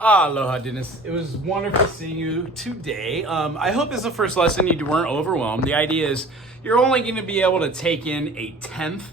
Aloha, Dennis. It was wonderful seeing you today. I hope this is the first lesson you weren't overwhelmed. The idea is you're only going to be able to take in a tenth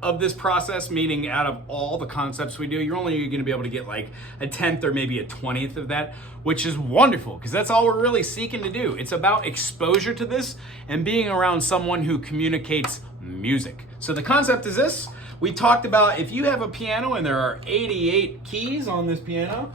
of this process, meaning out of all the concepts we do, you're only going to be able to get like a tenth or maybe a 20th of that, which is wonderful because that's all we're really seeking to do. It's about exposure to this and being around someone who communicates music. So the concept is this. We talked about if you have a piano and there are 88 keys on this piano,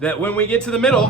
that when we get to the middle,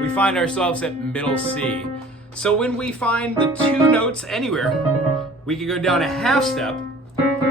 we find ourselves at middle C. So when we find the two notes anywhere, we can go down a half step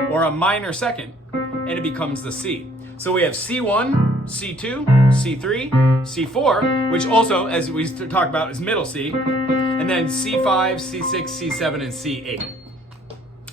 or a minor second, and it becomes the C. So we have C1, C2, C3, C4, which also, as we talked about, is middle C, and then C5, C6, C7, and C8.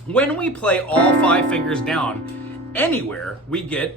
When we play all 5 fingers down anywhere, we get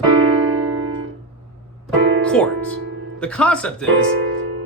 chords. The concept is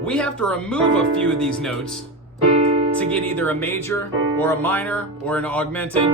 we have to remove a few of these notes to get either a major or a minor or an augmented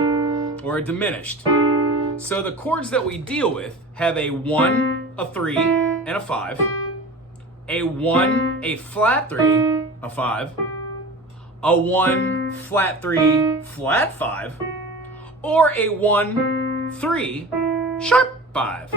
or a diminished. So the chords that we deal with have a 1, a 3, and a 5, a 1, a flat 3, a 5, a 1, flat 3, flat 5, or a 1, 3, sharp 5.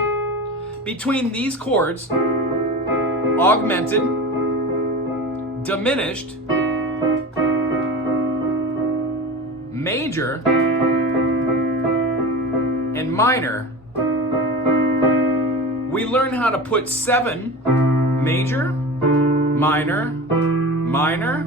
Between these chords, augmented, diminished, major, and minor, we learn how to put 7 major, minor, minor,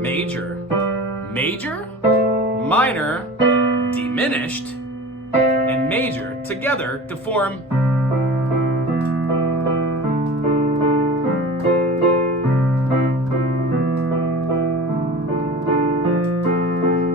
major, major, minor, diminished, and major together to form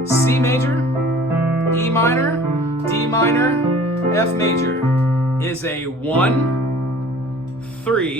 C major, E minor, D minor, F major is a 1, 3,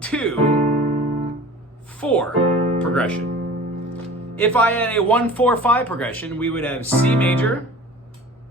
2, 4 progression. If I had a 1, 4, 5 progression, we would have C major,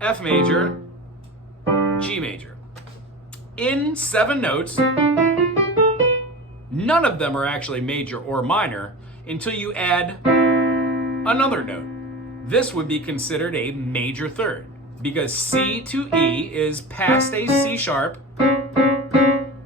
F major, G major. In 7 notes, none of them are actually major or minor until you add another note. This would be considered a major third because C to E is past a C sharp,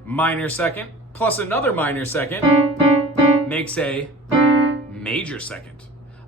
minor second, plus another minor second makes a major second.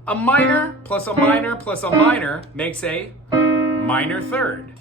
A minor plus a minor plus a minor makes a minor third.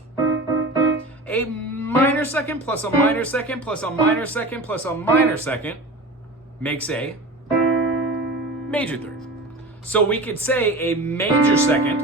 A minor second plus a minor second plus a minor second plus a minor second makes a major third. So we could say a major second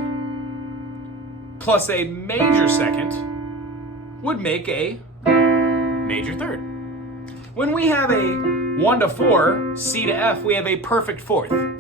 plus a major second would make a major third. When we have a 1 to 4, C to F, we have a perfect fourth. When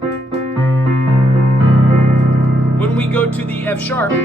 we go to the F sharp, we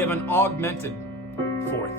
have an augmented fourth.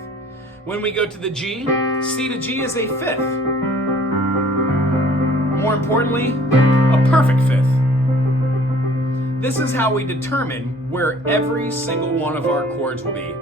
When we go to the G, C to G is a fifth. More importantly, a perfect fifth. This is how we determine where every single one of our chords will be.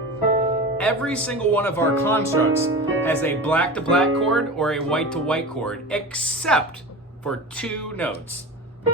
Every single one of our constructs has a black to black chord or a white to white chord, except for 2 notes,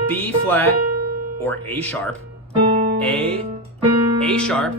B flat or A sharp, A sharp,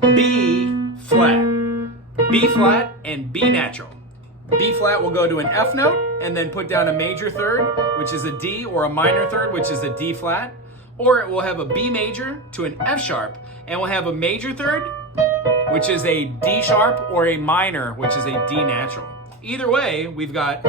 B flat. B flat and B natural. B flat will go to an F note and then put down a major third, which is a D, or a minor third, which is a D flat, or it will have a B major to an F sharp and will have a major third, which is a D sharp, or a minor, which is a D natural. Either way, we've got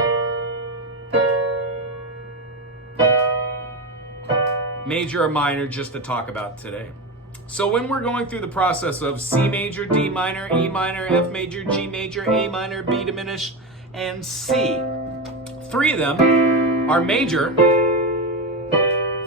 major or minor just to talk about today. So when we're going through the process of C major, D minor, E minor, F major, G major, A minor, B diminished, and C, 3 of them are major,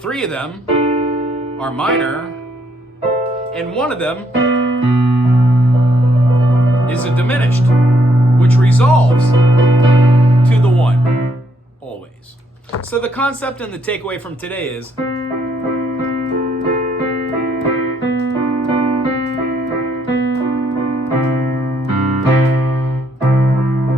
3 of them are minor, and 1 of them is a diminished, which resolves to the 1, always. So the concept and the takeaway from today is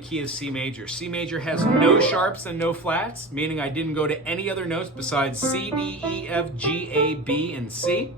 key of C major. C major has no sharps and no flats, meaning I didn't go to any other notes besides C, D, E, F, G, A, B, and C.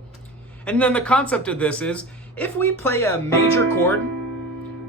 And then the concept of this is, if we play a major chord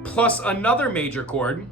plus another major chord,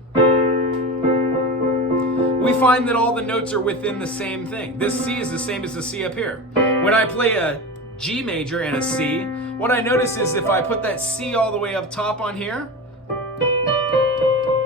we find that all the notes are within the same thing. This C is the same as the C up here. When I play a G major and a C, what I notice is if I put that C all the way up top on here,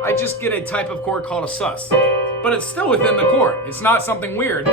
I just get a type of chord called a sus. But it's still within the chord. It's not something weird,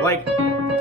like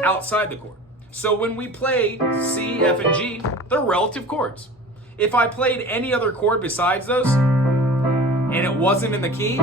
outside the chord. So when we play C, F, and G, they're relative chords. If I played any other chord besides those, and it wasn't in the key,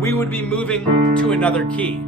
we would be moving to another key.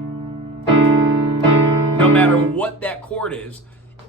No matter what that chord is,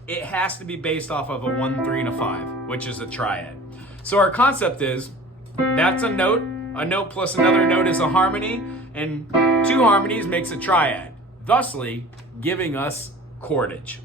it has to be based off of a 1, 3, and a 5, which is a triad. So our concept is, that's a note plus another note is a harmony, and two harmonies makes a triad, thusly giving us chordage.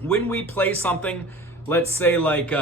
When we play something, let's say like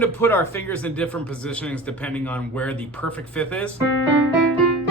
to put our fingers in different positionings depending on where the perfect fifth is. And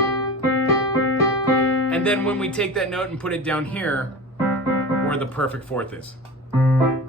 then when we take that note and put it down here, where the perfect fourth is. And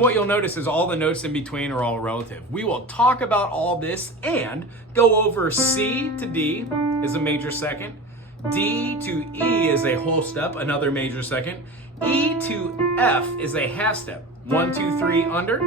what you'll notice is all the notes in between are all relative. We will talk about all this and go over C to D is a major second, D to E is a whole step, another major second, E to F is a half step, 1, 2, 3 under.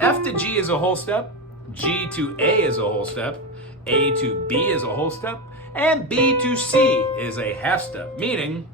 F to G is a whole step, G to A is a whole step, A to B is a whole step, and B to C is a half step, meaning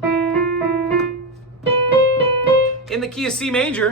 in the key of C major,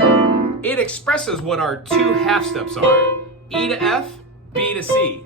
it expresses what our two half steps are, E to F, B to C.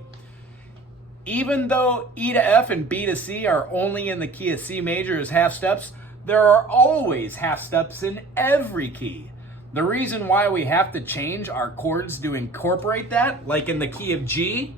Even though E to F and B to C are only in the key of C major as half steps, there are always half steps in every key. The reason why we have to change our chords to incorporate that, like in the key of G,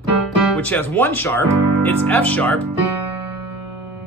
which has one sharp, it's F sharp,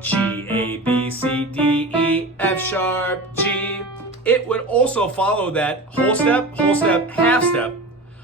G, A, B, C, D, E, F sharp, G. It would also follow that whole step, half step,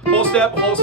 whole step, half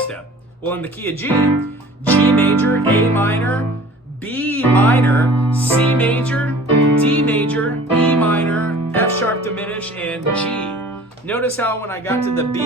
step. Well, in the key of G, G major, A minor, B minor, C major, D major, E minor, F sharp diminished, and G. Notice how when I got to the B,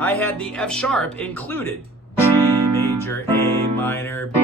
I had the F sharp included. G major, A minor, B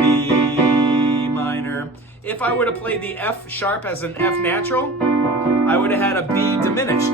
minor. If I would have played the F sharp as an F natural, I would have had a B diminished.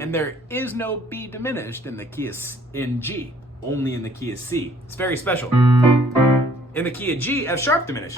And there is no B diminished in the key of in G, only in the key of C. It's very special. In the key of G, F sharp diminished.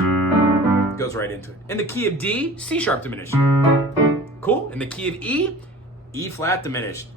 Goes right into it. In the key of D, C sharp diminished. Cool. In the key of E, E flat diminished.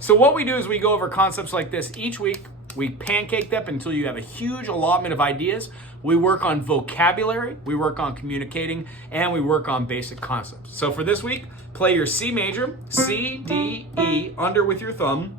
So what we do is we go over concepts like this each week. We pancake them until you have a huge allotment of ideas. We work on vocabulary, we work on communicating, and we work on basic concepts. So for this week, play your C major, C, D, E, under with your thumb,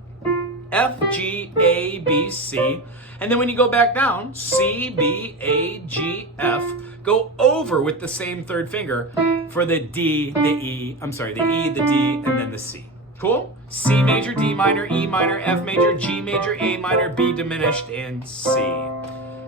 F, G, A, B, C. And then when you go back down, C, B, A, G, F, go over with the same third finger for the D, the E, the E, the D, and then the C. Cool? C major, D minor, E minor, F major, G major, A minor, B diminished, and C.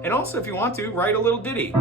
And also, if you want to, write a little ditty.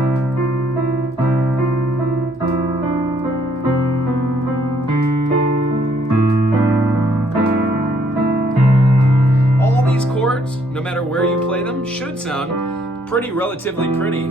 Chords, no matter where you play them, should sound relatively pretty.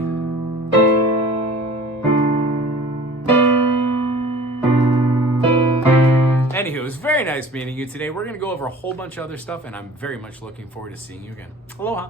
Anywho, it was very nice meeting you today. We're going to go over a whole bunch of other stuff, and I'm very much looking forward to seeing you again. Aloha.